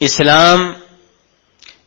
اسلام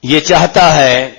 یہ چاہتا ہے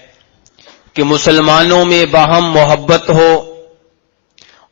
کہ مسلمانوں میں باہم محبت ہو،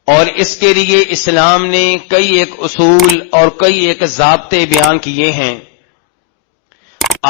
اور اس کے لیے اسلام نے کئی ایک اصول اور کئی ایک ضابطے بیان کیے ہیں۔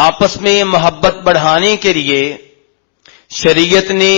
آپس میں محبت بڑھانے کے لیے شریعت نے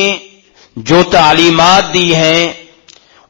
جو تعلیمات دی ہیں،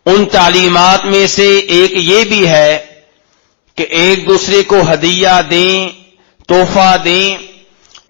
ان تعلیمات میں سے ایک یہ بھی ہے کہ ایک دوسرے کو ہدیہ دیں، تحفہ دیں،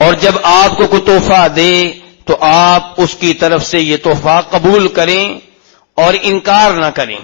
اور جب آپ کو کوئی تحفہ دے تو آپ اس کی طرف سے یہ تحفہ قبول کریں اور انکار نہ کریں۔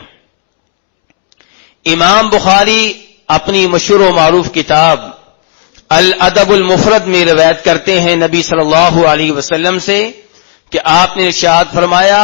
امام بخاری اپنی مشہور و معروف کتاب الادب المفرد میں روایت کرتے ہیں نبی صلی اللہ علیہ وسلم سے کہ آپ نے ارشاد فرمایا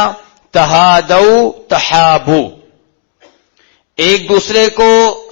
تہادوا تحابوا، ایک دوسرے کو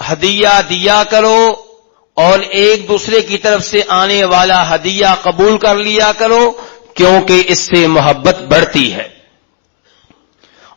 ہدیہ دیا کرو اور ایک دوسرے کی طرف سے آنے والا ہدیہ قبول کر لیا کرو، کیونکہ اس سے محبت بڑھتی ہے۔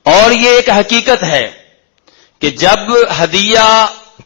اور یہ ایک حقیقت ہے کہ جب ہدیہ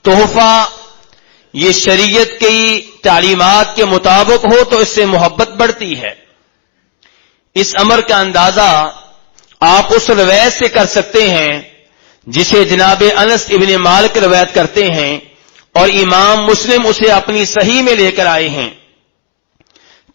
تحفہ یہ شریعت کی تعلیمات کے مطابق ہو تو اس سے محبت بڑھتی ہے۔ اس امر کا اندازہ آپ اس روایت سے کر سکتے ہیں جسے جناب انس ابن مالک روایت کرتے ہیں، اور امام مسلم اسے اپنی صحیح میں لے کر آئے ہیں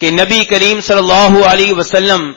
کہ نبی کریم صلی اللہ علیہ وسلم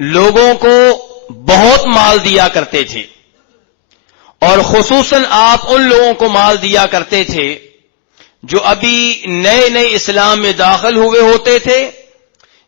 لوگوں کو بہت مال دیا کرتے تھے، اور خصوصاً آپ ان لوگوں کو مال دیا کرتے تھے جو ابھی نئے نئے اسلام میں داخل ہوئے ہوتے تھے،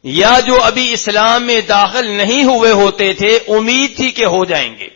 یا جو ابھی اسلام میں داخل نہیں ہوئے ہوتے تھے، امید تھی کہ ہو جائیں گے۔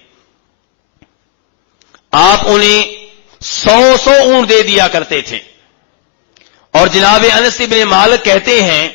آپ انہیں 100 اونٹ دے دیا کرتے تھے، اور جناب انس بن مالک کہتے ہیں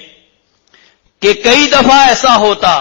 کہ کئی دفعہ ایسا ہوتا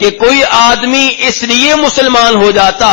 کہ کوئی آدمی اس لیے مسلمان ہو جاتا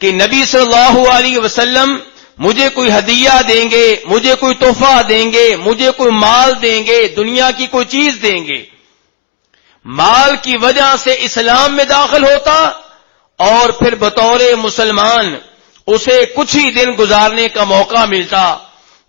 کہ نبی صلی اللہ علیہ وسلم مجھے کوئی ہدیہ دیں گے، مجھے کوئی تحفہ دیں گے، مجھے کوئی مال دیں گے، دنیا کی کوئی چیز دیں گے، مال کی وجہ سے اسلام میں داخل ہوتا، اور پھر بطور مسلمان اسے کچھ ہی دن گزارنے کا موقع ملتا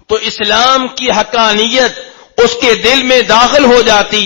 تو اسلام کی حقانیت اس کے دل میں داخل ہو جاتی،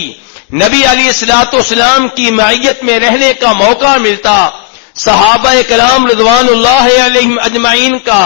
نبی علیہ الصلوۃ والسلام کی معیت میں رہنے کا موقع ملتا، صحابہ کرام رضوان اللہ علیہم اجمعین کا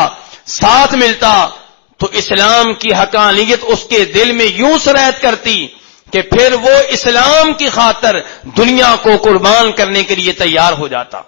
ساتھ ملتا، تو اسلام کی حقانیت اس کے دل میں یوں سرایت کرتی کہ پھر وہ اسلام کی خاطر دنیا کو قربان کرنے کے لیے تیار ہو جاتا۔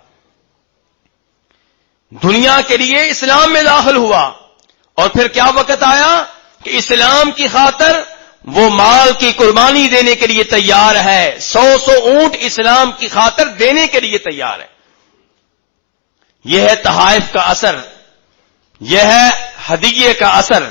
دنیا کے لیے اسلام میں داخل ہوا، اور پھر کیا وقت آیا کہ اسلام کی خاطر وہ مال کی قربانی دینے کے لیے تیار ہے، 100 اونٹ اسلام کی خاطر دینے کے لیے تیار ہے۔ یہ ہے تحائف کا اثر، یہ ہے ہدیے کا اثر۔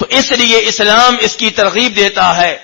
تو اس لیے اسلام اس کی ترغیب دیتا ہے۔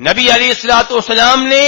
نبی علیہ الصلوۃ والسلام نے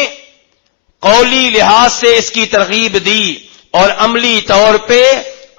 قولی لحاظ سے اس کی ترغیب دی، اور عملی طور پہ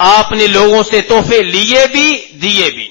آپ نے لوگوں سے تحفے لیے بھی دیے بھی۔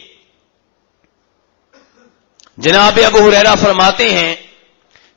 جناب ابو ہریرہ فرماتے ہیں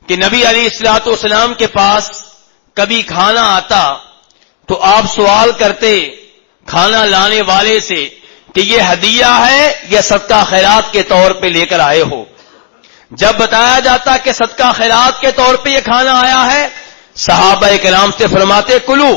کہ نبی علیہ الصلوۃ والسلام کے پاس کبھی کھانا آتا تو آپ سوال کرتے کھانا لانے والے سے کہ یہ ہدیہ ہے یا صدقہ خیرات کے طور پہ لے کر آئے ہو؟ جب بتایا جاتا کہ صدقہ خیرات کے طور پہ یہ کھانا آیا ہے، صحابہ کرام سے فرماتے کلو،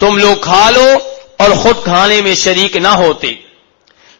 تم لوگ کھا لو، اور خود کھانے میں شریک نہ ہوتے۔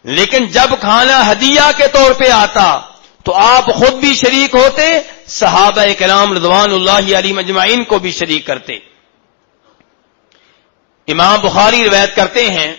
لیکن جب کھانا ہدیہ کے طور پہ آتا تو آپ خود بھی شریک ہوتے، صحابہ کرام رضوان اللہ علیہم اجمعین کو بھی شریک کرتے۔ امام بخاری روایت کرتے ہیں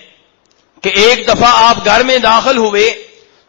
کہ ایک دفعہ آپ گھر میں داخل ہوئے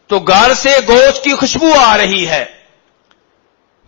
تو گھر سے گوشت کی خوشبو آ رہی ہے۔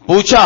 پوچھا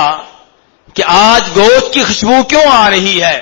کہ آج گوشت کی خوشبو کیوں آ رہی ہے؟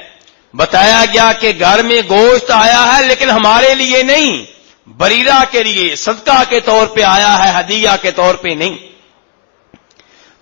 بتایا گیا کہ گھر میں گوشت آیا ہے لیکن ہمارے لیے نہیں، بریرہ کے لیے صدقہ کے طور پہ آیا ہے، ہدیہ کے طور پہ نہیں۔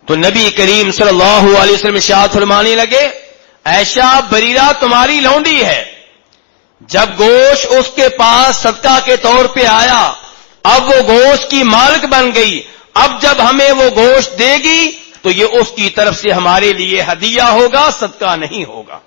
تو نبی کریم صلی اللہ علیہ وسلم ارشاد فرمانے لگے عائشہ بریرہ تمہاری لونڈی ہے، جب گوشت اس کے پاس صدقہ کے طور پہ آیا اب وہ گوشت کی مالک بن گئی، اب جب ہمیں وہ گوشت دے گی تو یہ اس کی طرف سے ہمارے لیے ہدیہ ہوگا، صدقہ نہیں ہوگا۔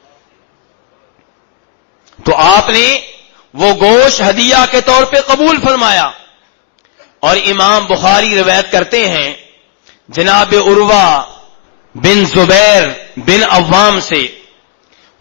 تو آپ نے وہ گوشت ہدیہ کے طور پہ قبول فرمایا۔ اور امام بخاری روایت کرتے ہیں جناب عروہ بن زبیر بن عوام سے،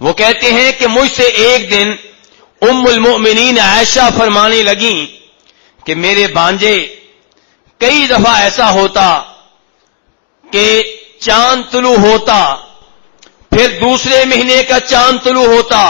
وہ کہتے ہیں کہ مجھ سے ایک دن ام المؤمنین عائشہ فرمانے لگیں کہ میرے بانجے کئی دفعہ ایسا ہوتا کہ چاند طلوع ہوتا، پھر دوسرے مہینے کا چاند طلوع ہوتا،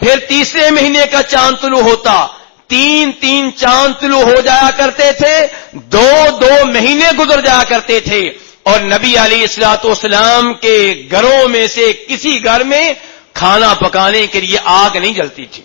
پھر تیسرے مہینے کا چاند طلوع ہوتا، تین چاند طلوع ہو جایا کرتے تھے، دو مہینے گزر جایا کرتے تھے، اور نبی علیہ الصلوۃ والسلام کے گھروں میں سے کسی گھر میں کھانا پکانے کے لیے آگ نہیں جلتی تھی۔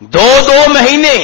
2 مہینے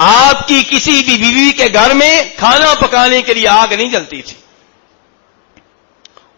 آپ کی کسی بھی بیوی کے گھر میں کھانا پکانے کے لیے آگ نہیں جلتی تھی۔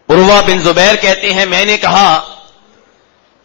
عروہ بن زبیر کہتے ہیں میں نے کہا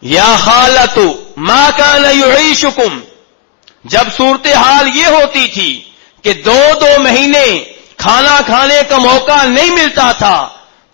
یا خالۃ ما کان یعیشکم، جب صورتحال یہ ہوتی تھی کہ 2 مہینے کھانا کھانے کا موقع نہیں ملتا تھا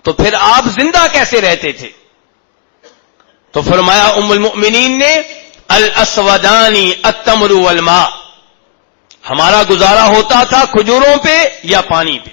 تو پھر آپ زندہ کیسے رہتے تھے؟ تو فرمایا ام المؤمنین نے الاسودانی التمر والماء، ہمارا گزارا ہوتا تھا کھجوروں پہ یا پانی پہ۔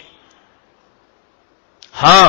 ہاں،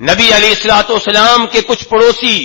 نبی علیہ الصلوۃ والسلام کے کچھ پڑوسی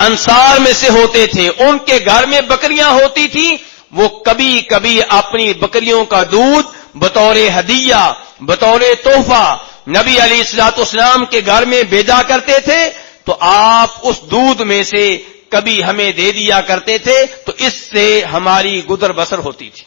انصار میں سے ہوتے تھے، ان کے گھر میں بکریاں ہوتی تھیں، وہ کبھی کبھی اپنی بکریوں کا دودھ بطور ہدیہ، بطور تحفہ نبی علیہ الصلوۃ والسلام کے گھر میں بھیجا کرتے تھے، تو آپ اس دودھ میں سے کبھی ہمیں دے دیا کرتے تھے، تو اس سے ہماری گزر بسر ہوتی تھی۔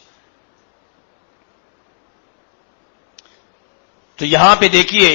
تو یہاں پہ دیکھیے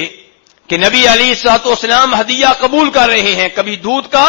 کہ نبی علیہ الصلوۃ والسلام ہدیہ قبول کر رہے ہیں، کبھی دودھ کا،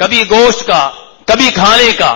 کبھی گوشت کا، کبھی کھانے کا،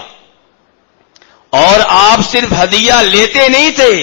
اور آپ صرف ہدیہ لیتے نہیں تھے،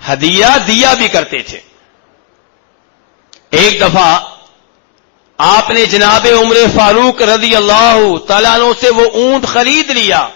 ہدیہ دیا بھی کرتے تھے۔ ایک دفعہ آپ نے جناب عمر فاروق رضی اللہ تعالیٰ عنہ سے وہ اونٹ خرید لیا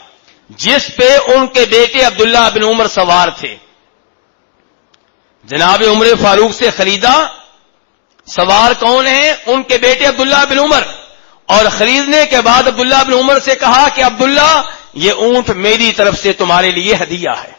جس پہ ان کے بیٹے عبداللہ بن عمر سوار تھے۔ جناب عمر فاروق سے خریدا، سوار کون ہیں؟ ان کے بیٹے عبداللہ بن عمر، اور خریدنے کے بعد عبداللہ بن عمر سے کہا کہ عبداللہ یہ اونٹ میری طرف سے تمہارے لیے ہدیہ ہے۔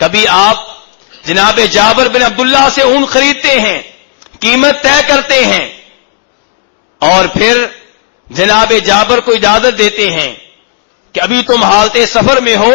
کبھی آپ جناب جابر بن عبداللہ سے اونٹ خریدتے ہیں، قیمت طے کرتے ہیں، اور پھر جناب جابر کو اجازت دیتے ہیں کہ ابھی تم حالت سفر میں ہو،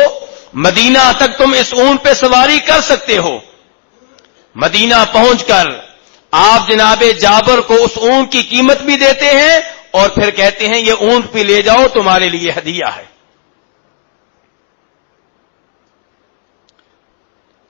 مدینہ تک تم اس اونٹ پہ سواری کر سکتے ہو۔ مدینہ پہنچ کر آپ جناب جابر کو اس اونٹ کی قیمت بھی دیتے ہیں، اور پھر کہتے ہیں یہ اونٹ پہ لے جاؤ تمہارے لیے ہدیہ ہے۔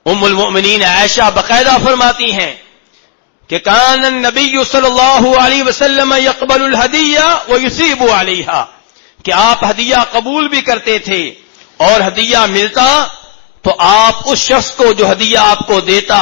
ام المؤمنین عائشہ باقاعدہ فرماتی ہیں کہ کان النبی صلی اللہ علیہ وسلم یقبل الہدیہ ویثیب علیہا، کہ آپ ہدیہ قبول بھی کرتے تھے، اور ہدیہ ملتا تو آپ اس شخص کو جو ہدیہ آپ کو دیتا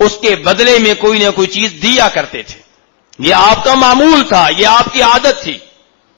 اس کے بدلے میں کوئی نہ کوئی چیز دیا کرتے تھے۔ یہ آپ کا معمول تھا، یہ آپ کی عادت تھی۔